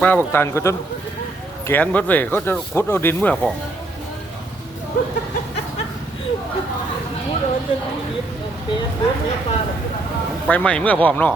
ป้าบอกตันก็จนแขนเบิดเว้ยเขาจะขุดเอาดินเมื่อพร้อม ผู้โดนจนผิดเปียปลา ไปใหม่เมื่อพร้อมเนาะ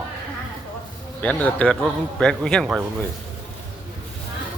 แขนเติร์ดว่าแขนกูเฮี้ยนข่อยพุ่นเว้ย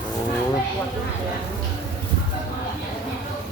โอ้ย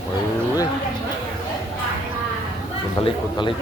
โอ้ยคุณผลิต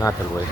น่าจะรวย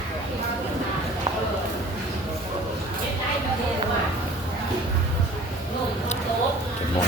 มอง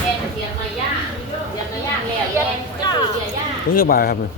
เพิ่งจะบาทครับเนี่ย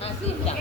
50จ้ะ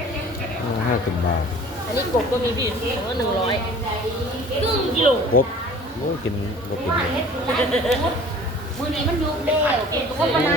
50 บาท อันนี้กบก็มีพี่ของละ100ครึ่งกิโล กบโอ้ยกินบ่กินเลย มือนี้มันยุบแล้วกินก็ไม่ได้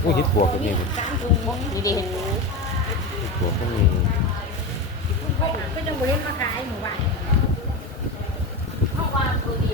โอ้ยเฮ็ดปวกก็มีเฮ็ด นี่ดิ ปวกก็มี ก็จะบริเวณมาขายหมู่บ้าน ข้าววานตัวเดียว